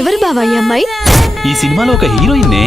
ఎవరు బావా ఈ అమ్మాయి? ఈ సినిమాలో ఒక హీరోయిన్నే.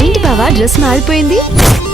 ఏంటి బావా డ్రెస్ మారిపోయింది?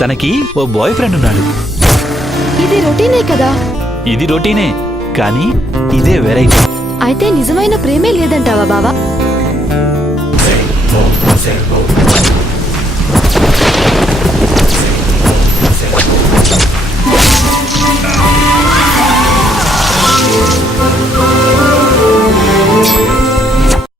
తనకి ఓ బాయ్ ఫ్రెండ్ ఉన్నాడు. ఇది రొటీనే కదా? ఇది రొటీనే, కానీ ఇదే వెరైటీ. అయితే నిజమైన ప్రేమే లేదంటావా బావా?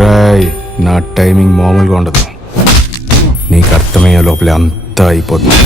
రాయ్, నా టైమింగ్ మామూలుగా ఉండదు. నీకు అర్థమయ్యే లోపలే అంతా అయిపోతుంది.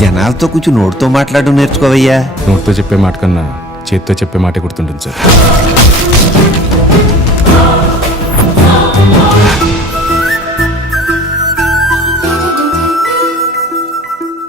జనాలతో కూర్చొని నోటితో మాట్లాడడం నేర్చుకోవయ్యా. నోటితో చెప్పే మాట కన్నా చేతితో చెప్పే మాట గుర్తుంటుంది సార్.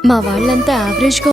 మా వాళ్ళంతా యావరేజ్ గా